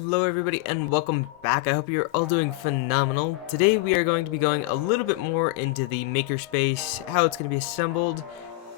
Hello everybody and welcome back. I hope you're all doing phenomenal. Today we are going to be going a little bit more into the Makerspace, how it's going to be assembled,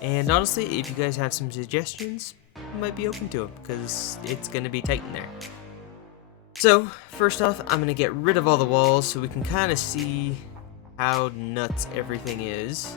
and honestly, if you guys have some suggestions, I might be open to them, because it's going to be tight in there. So, first off, I'm going to get rid of all the walls so we can kind of see how nuts everything is.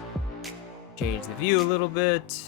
Change the view a little bit,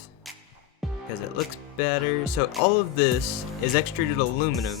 because it looks better. So all of this is extruded aluminum,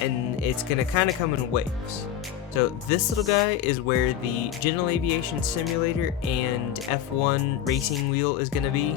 and it's gonna kind of come in waves. So this little guy is where the General Aviation Simulator and F1 racing wheel is gonna be.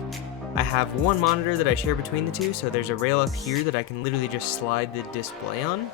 I have one monitor that I share between the two, so there's a rail up here that I can literally just slide the display on.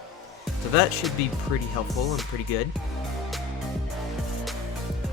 So that should be pretty helpful and pretty good.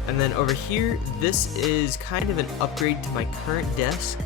And then over here, this is kind of an upgrade to my current desk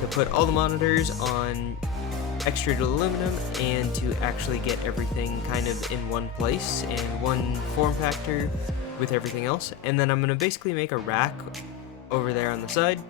to put all the monitors on extruded aluminum and to actually get everything kind of in one place and one form factor with everything else. And then I'm going to basically make a rack over there on the side.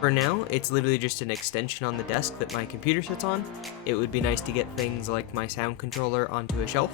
For now, it's literally just an extension on the desk that my computer sits on. It would be nice to get things like my sound controller onto a shelf,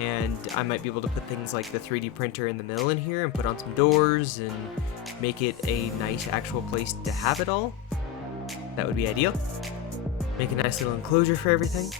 and I might be able to put things like the 3D printer in the middle in here and put on some doors and make it a nice actual place to have it all. That would be ideal. Make a nice little enclosure for everything.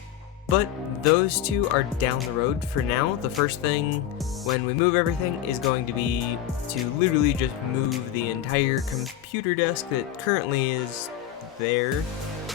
But those two are down the road for now. The first thing when we move everything is going to be to literally just move the entire computer desk that currently is there,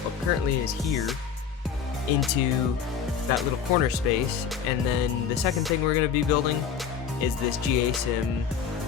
well, currently is here, into that little corner space. And then the second thing we're going to be building is this GA Sim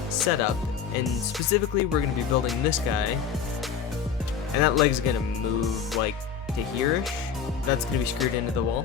setup. And specifically, we're going to be building this guy. And that leg's going to move like to here-ish. That's going to be screwed into the wall.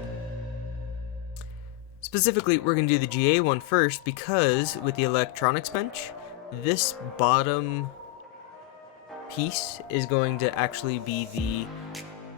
Specifically, we're going to do the GA one first because with the electronics bench, this bottom piece is going to actually be the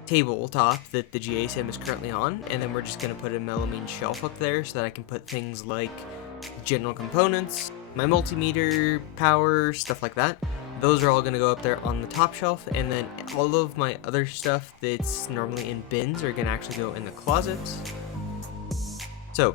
tabletop that the GA Sim is currently on, and then we're just going to put a melamine shelf up there so that I can put things like general components, my multimeter, power, stuff like that. Those are all going to go up there on the top shelf, and then all of my other stuff that's normally in bins are going to actually go in the closets. So,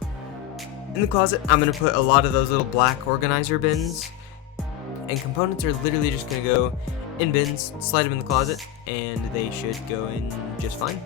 in the closet, I'm going to put a lot of those little black organizer bins, and components are literally just going to go in bins, slide them in the closet, and they should go in just fine.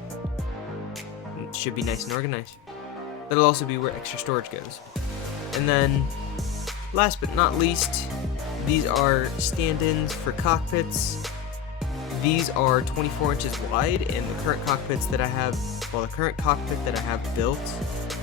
It should be nice and organized. That'll also be where extra storage goes. And then, last but not least, these are stand-ins for cockpits. These are 24 inches wide, and the current cockpits that I have, well, the current cockpit that I have built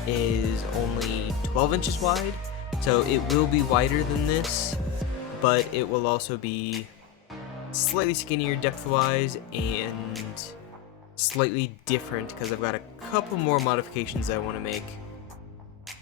is only 12 inches wide, so it will be wider than this, but it will also be slightly skinnier depth-wise and slightly different because I've got a couple more modifications I want to make.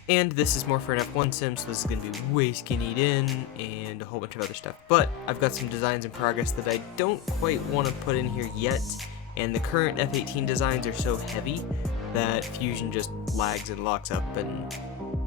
And this is more for an F1 sim, so this is going to be way skinnied in and a whole bunch of other stuff. But I've got some designs in progress that I don't quite want to put in here yet, and the current F18 designs are so heavy that Fusion just lags and locks up, and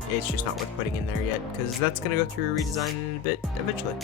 it's just not worth putting in there yet, because that's going to go through a redesign in a bit eventually.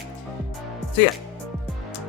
So yeah,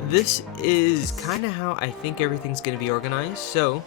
this is kind of how I think everything's going to be organized. So,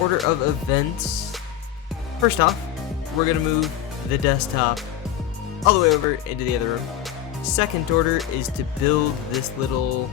order of events. First off, we're going to move the desktop all the way over into the other room. Second order is to build this little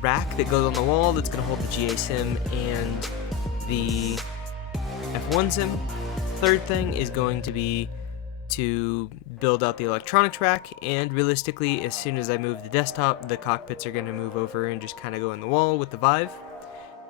rack that goes on the wall that's going to hold the GA Sim and the F1 Sim. Third thing is going to be to build out the electronics rack, and realistically, as soon as I move the desktop, the cockpits are going to move over and just kind of go in the wall with the Vive.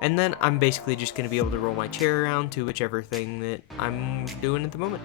And then I'm basically just going to be able to roll my chair around to whichever thing that I'm doing at the moment.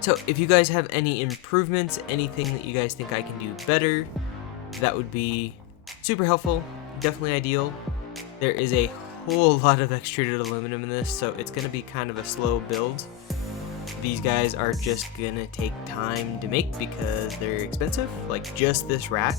So if you guys have any improvements, anything that you guys think I can do better, that would be super helpful, definitely ideal. There is a whole lot of extruded aluminum in this, so it's going to be kind of a slow build. These guys are just going to take time to make because they're expensive. Like, just this rack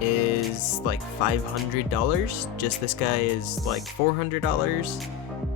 is like $500. Just this guy is like $400.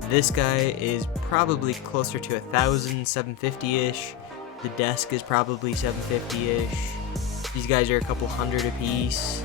This guy is probably closer to $1,000, $750-ish. The desk is probably $750-ish. These guys are a couple hundred a piece.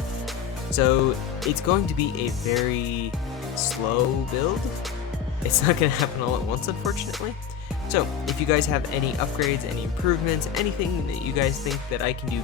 So it's going to be a very slow build. It's not going to happen all at once, unfortunately. So, if you guys have any upgrades, any improvements, anything that you guys think that I can do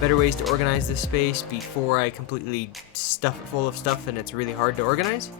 better ways to organize this space before I completely stuff it full of stuff and it's really hard to organize,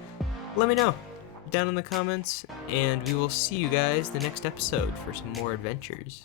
let me know down in the comments, and we will see you guys the next episode for some more adventures.